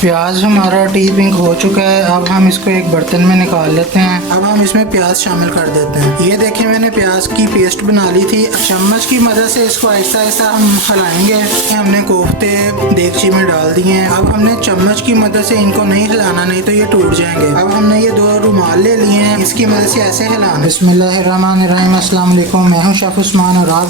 प्याज हमारा T pink हो चुका है। अब हम इसको एक बर्तन में निकाल लेते हैं। अब हम इसमें प्याज शामिल कर देते हैं। ये देखिए मैंने प्याज की पेस्ट बना ली थी। चम्मच की मदद से इसको आहिस्ता आहिस्ता हम हिलाएंगे। हमने कोफ्ते देगची में डाल दिए हैं। अब हमने चम्मच की मदद से इनको नहीं हिलाना, नहीं तो ये टूट जाएंगे। अब हमने ये 2 रुमाल ले लिए हैं, इसकी मदद से ऐसे हिलाना। बिस्मिल्लाहिर्रहमानिर्रहीम, अस्सलाम वालेकुम। मैं हूँ शेफ उस्मान और आप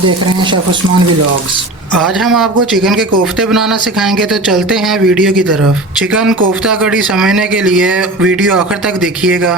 देख रहे हैं शेफ उस्मान व्लॉग्स। आज हम आपको चिकन के कोफ्ते बनाना सिखाएंगे, तो चलते हैं वीडियो की तरफ। चिकन कोफ्ता कड़ी समझने के लिए वीडियो आखिर तक देखिएगा।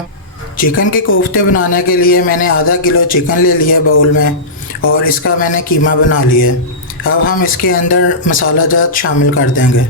चिकन के कोफ्ते बनाने के लिए मैंने आधा किलो चिकन ले लिया बाउल में और इसका मैंने कीमा बना लिया। अब हम इसके अंदर मसाला जात शामिल कर देंगे।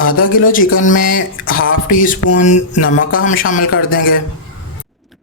आधा किलो चिकन में हाफ़ टी स्पून नमक का हम शामिल कर देंगे।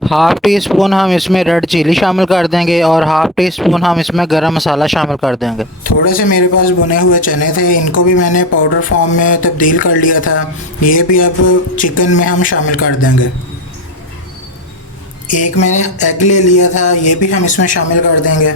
हाफ़ टी स्पून हम इसमें रेड चिली शामिल कर देंगे और हाफ़ टी स्पून हम इसमें गरम मसाला शामिल कर देंगे। थोड़े से मेरे पास भुने हुए चने थे, इनको भी मैंने पाउडर फॉर्म में तब्दील कर लिया था। ये भी अब चिकन में हम शामिल कर देंगे। एक मैंने एग ले लिया था, ये भी हम इसमें शामिल कर देंगे।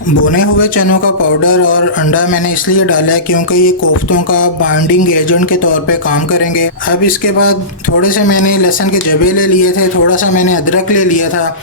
भुने हुए चनों का पाउडर और अंडा मैंने इसलिए डाला है क्योंकि ये कोफ्तों का बाइंडिंग एजेंट के तौर पे काम करेंगे। अब इसके बाद थोड़े से मैंने लहसुन के जबे ले लिए थे, थोड़ा सा मैंने अदरक ले लिया था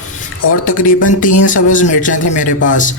और तकरीबन 3 सब्ज़ मिर्चें थी मेरे पास।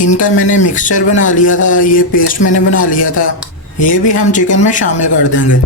इनका मैंने मिक्सचर बना लिया था, ये पेस्ट मैंने बना लिया था। ये भी हम चिकन में शामिल कर देंगे।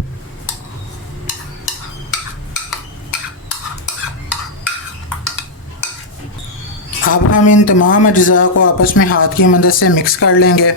अब हम इन तमाम अज्जा को आपस में हाथ की मदद से मिक्स कर लेंगे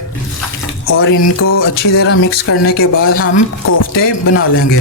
और इनको अच्छी तरह मिक्स करने के बाद हम कोफ्ते बना लेंगे।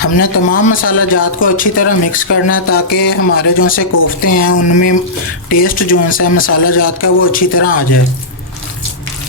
हमने तमाम मसाला जात को अच्छी तरह मिक्स करना है ताकि हमारे जो से कोफ्ते हैं उनमें टेस्ट जो है मसाला जात का वो अच्छी तरह आ जाए।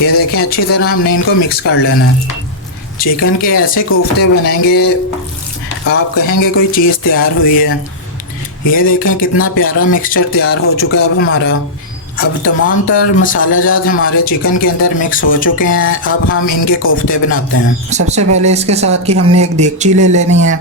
ये देखें, अच्छी तरह हमने इनको मिक्स कर लेना है। चिकन के ऐसे कोफ्ते बनेंगे आप कहेंगे कोई चीज़ तैयार हुई है। ये देखें कितना प्यारा मिक्सचर तैयार हो चुका है अब हमारा। अब तमाम तर मसाला जात हमारे चिकन के अंदर मिक्स हो चुके हैं। अब हम इनके कोफ्ते बनाते हैं। सबसे पहले इसके साथ कि हमने एक देगची ले लेनी है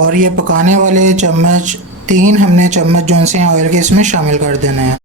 और ये पकाने वाले चम्मच 3 हमने चम्मच जो से ऑयल के इसमें शामिल कर देना है।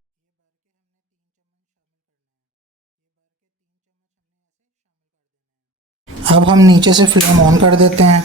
अब हम नीचे से फ्लेम ऑन कर देते हैं।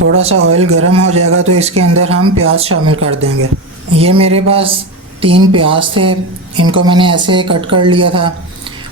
थोड़ा सा ऑयल गर्म हो जाएगा तो इसके अंदर हम प्याज शामिल कर देंगे। ये मेरे पास 3 प्याज थे, इनको मैंने ऐसे कट कर लिया था।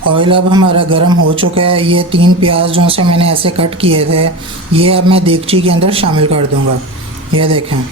ऑयल अब हमारा गर्म हो चुका है। ये 3 प्याज जो से मैंने ऐसे कट किए थे, ये अब मैं देगची के अंदर शामिल कर दूंगा। ये देखें,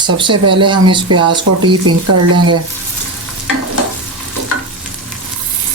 सबसे पहले हम इस प्याज को टी पिंक कर लेंगे।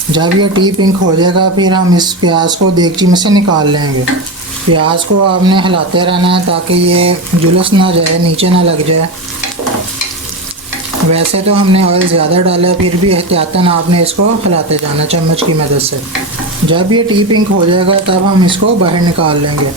जब ये टी पिंक हो जाएगा फिर हम इस प्याज को देगची में से निकाल लेंगे। प्याज को आपने हिलाते रहना है ताकि ये जुलस ना जाए, नीचे ना लग जाए। वैसे तो हमने ऑयल ज़्यादा डाला है, फिर भी एहतियातन आपने इसको हिलाते जाना चम्मच की मदद से। जब ये टी पिंक हो जाएगा तब हम इसको बाहर निकाल लेंगे।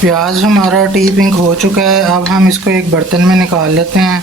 प्याज हमारा टी पिंक हो चुका है। अब हम इसको एक बर्तन में निकाल लेते हैं।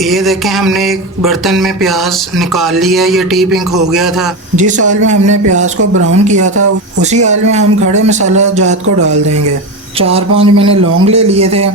ये देखें, हमने एक बर्तन में प्याज निकाल लिया है। ये टी पिंक हो गया था। जिस ऑयल में हमने प्याज को ब्राउन किया था उसी ऑयल में हम खड़े मसाला जात को डाल देंगे। 4-5 मैंने लौंग ले लिए थे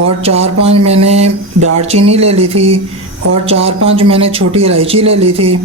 और 4-5 मैंने दालचीनी ले ली थी और 4-5 मैंने छोटी इलायची ले ली थी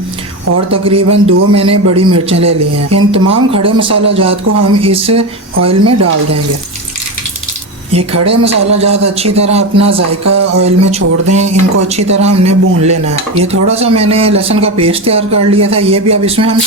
और तकरीबन 2 मैंने बड़ी मिर्चें ले ली हैं। इन तमाम खड़े मसाला जात को हम इस ऑयल में डाल देंगे। ये खड़े मसाला जात अच्छी तरह अपना जायका ऑयल में छोड़ दें। इनको अच्छी तरह हमने भून लेना है। ये थोड़ा सा मैंने लहसुन का पेस्ट तैयार कर लिया था, ये भी अब इसमें हम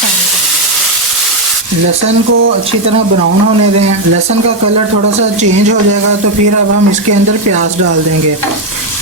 लहसुन को अच्छी तरह ब्राउन होने दें। लहसुन का कलर थोड़ा सा चेंज हो जाएगा तो फिर अब हम इसके अंदर प्याज डाल देंगे।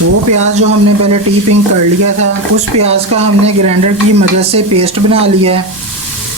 वो प्याज जो हमने पहले टी पिंक कर लिया था उस प्याज का हमने ग्राइंडर की मदद से पेस्ट बना लिया है,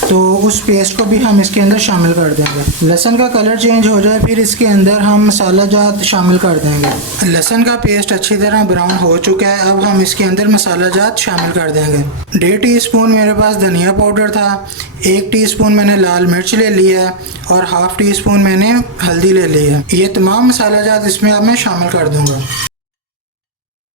तो उस पेस्ट को भी हम इसके अंदर शामिल कर देंगे। लहसुन का कलर चेंज हो जाए फिर इसके अंदर हम मसाला जात शामिल कर देंगे। लहसुन का पेस्ट अच्छी तरह ब्राउन हो चुका है। अब हम इसके अंदर मसाला जात शामिल कर देंगे। 1.5 टीस्पून मेरे पास धनिया पाउडर था, 1 टीस्पून मैंने लाल मिर्च ले लिया और हाफ़ टी स्पून मैंने हल्दी ले ली है। ये तमाम मसाला जात इसमें अब मैं शामिल कर दूँगा।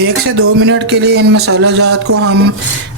1 से 2 मिनट के लिए इन मसाला जात को हम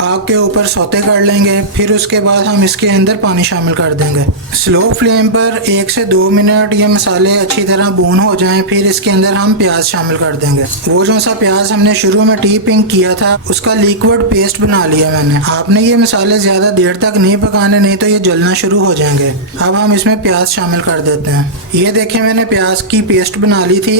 आग के ऊपर सौते कर लेंगे। फिर उसके बाद हम इसके अंदर पानी शामिल कर देंगे। स्लो फ्लेम पर 1 से 2 मिनट ये मसाले अच्छी तरह भून हो जाएं, फिर इसके अंदर हम प्याज शामिल कर देंगे। वो जो सा प्याज हमने शुरू में टी पिंक किया था उसका लिक्विड पेस्ट बना लिया मैंने। आपने ये मसाले ज़्यादा देर तक नहीं पकाने, नहीं तो ये जलना शुरू हो जाएंगे। अब हम इसमें प्याज शामिल कर देते हैं। ये देखें मैंने प्याज की पेस्ट बना ली थी,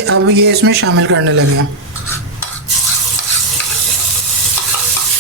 अब ये इसमें शामिल करने लगे।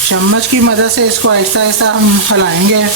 चम्मच की मदद से इसको आहिस्ता आहिस्ता हम हिलाएंगे।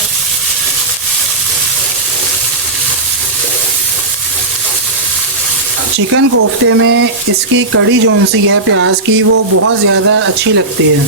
चिकन कोफ्ते में इसकी कड़ी जोन सी है प्याज की, वो बहुत ज़्यादा अच्छी लगती है।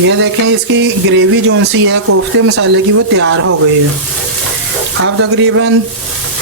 ये देखें इसकी ग्रेवी जोन सी है कोफ्ते मसाले की, वो तैयार हो गई है। अब तकरीबन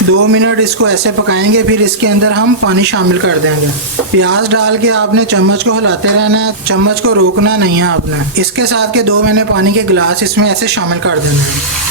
2 मिनट इसको ऐसे पकाएंगे, फिर इसके अंदर हम पानी शामिल कर देंगे। प्याज डाल के आपने चम्मच को हिलाते रहना है, चम्मच को रोकना नहीं है आपने। इसके साथ के 2 मैंने पानी के गिलास इसमें ऐसे शामिल कर देना है।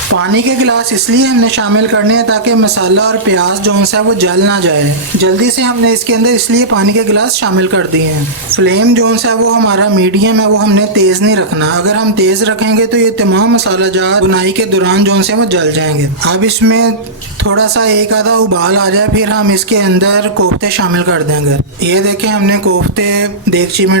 पानी के गिलास इसलिए हमने शामिल करने हैं ताकि मसाला और प्याज जो है वो जल ना जाए। जल्दी से हमने इसके अंदर इसलिए पानी के गिलास शामिल कर दिए हैं। फ्लेम जो है वो हमारा मीडियम है, वो हमने तेज़ नहीं रखना। अगर हम तेज़ रखेंगे तो ये तमाम मसाला जात बुनाई के दौरान जो है वो जल जाएंगे। अब इसमें थोड़ा सा एक आधा उबाल आ जाए, फिर हम इसके अंदर कोफ्ते शामिल कर देंगे। ये देखें हमने कोफ्ते देगची में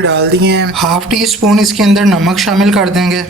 डाल दिए हैं। ½ टी स्पून इसके अंदर नमक शामिल कर देंगे।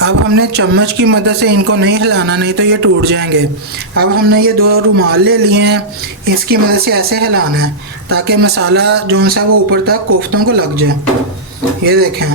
अब हमने चम्मच की मदद से इनको नहीं हिलाना, नहीं तो ये टूट जाएंगे। अब हमने ये 2 रुमाल ले लिए हैं, इसकी मदद से ऐसे हिलाना है ताकि मसाला जो है वो ऊपर तक कोफ्तों को लग जाए। ये देखें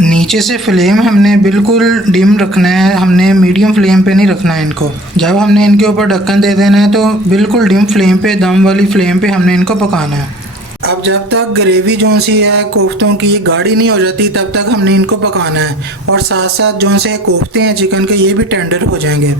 नीचे से फ्लेम हमने बिल्कुल डिम रखना है, हमने मीडियम फ्लेम पे नहीं रखना है इनको। जब हमने इनके ऊपर ढक्कन दे देना है तो बिल्कुल डिम फ्लेम पे, दम वाली फ्लेम पे हमने इनको पकाना है। अब जब तक ग्रेवी जो सी है कोफ्तों की गाढ़ी नहीं हो जाती तब तक हमने इनको पकाना है, और साथ साथ जो से कोफ्ते हैं चिकन के ये भी टेंडर हो जाएंगे।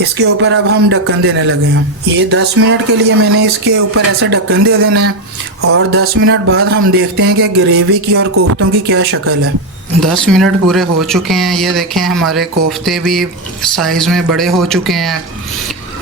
इसके ऊपर अब हम ढक्कन देने लगे हैं। ये 10 मिनट के लिए मैंने इसके ऊपर ऐसे ढक्कन दे देना है, और 10 मिनट बाद हम देखते हैं कि ग्रेवी की और कोफ्तों की क्या शक्ल है। 10 मिनट पूरे हो चुके हैं। ये देखें हमारे कोफ्ते भी साइज़ में बड़े हो चुके हैं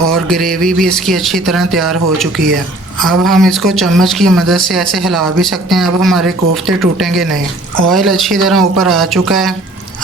और ग्रेवी भी इसकी अच्छी तरह तैयार हो चुकी है। अब हम इसको चम्मच की मदद से ऐसे हिला भी सकते हैं। अब हमारे कोफ्ते टूटेंगे नहीं। ऑयल अच्छी तरह ऊपर आ चुका है।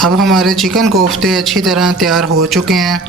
अब हमारे चिकन कोफ्ते अच्छी तरह तैयार हो चुके हैं।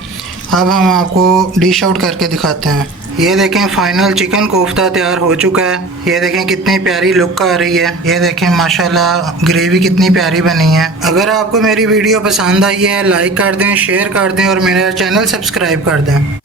अब हम आपको डिश आउट करके दिखाते हैं। ये देखें फाइनल चिकन कोफ्ता तैयार हो चुका है। ये देखें कितनी प्यारी लुक आ रही है। ये देखें माशाल्लाह ग्रेवी कितनी प्यारी बनी है। अगर आपको मेरी वीडियो पसंद आई है लाइक कर दें, शेयर कर दें और मेरा चैनल सब्सक्राइब कर दें।